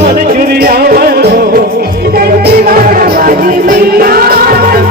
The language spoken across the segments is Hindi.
मन चुरियावे हो धरती वाला वाली मैया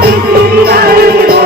तेरी गाई हो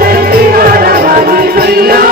धरती वाला वाली मैया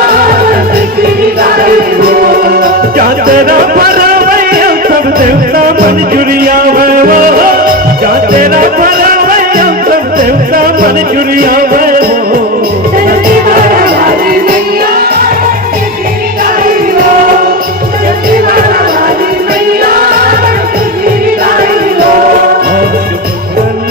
तेरी गाई हो क्या तेरा भरावे सब देवता मन चुरियावे हो क्या तेरा भरावे सब देवता मन चुरियावे हो धरती वाला वाली मैया तेरी गाई हो धरती वाला वाली मैया तेरी गाई हो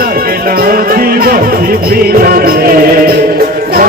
लगना जीवन पीला रे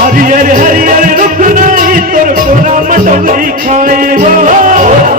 हरियर हरियर रुख नहीं तोर कोना मटोरी खाए वो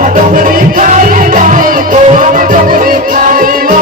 मटोरी खाए जाए तो मटोरी खाए वो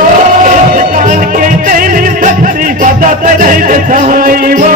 कान के तेरी शक्ति बता तेरे के सहाय वो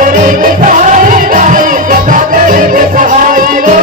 तेरे के सहाय जाए सदा तेरे के सहाय वो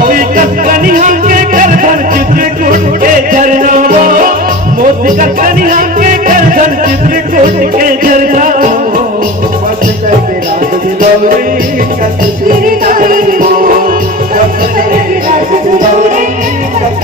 मोती कनिया के गर्दन चित्रकूट के झरना वो मोती कनिया के गर्दन चित्रकूट के झरना तेरी गाई हो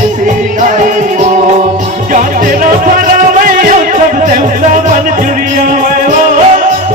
तेरी गाई हो क्या तेरा भरावे सब देवता मन चुरियावे हो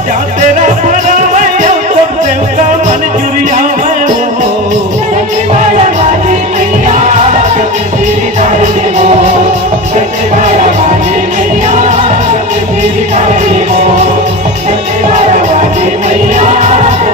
क्या तेरा भरावे सब देवता मन चुरियावे हो धरती वाला वाली मैया तेरी गाई हो धरती वाला वाली मैया तेरी गाई हो धरती वाला वाली मैया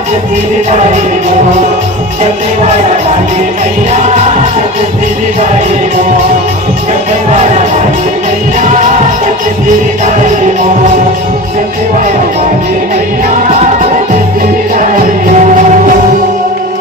तेरी गाई हो धरती वाला वाली मैया तेरी गाई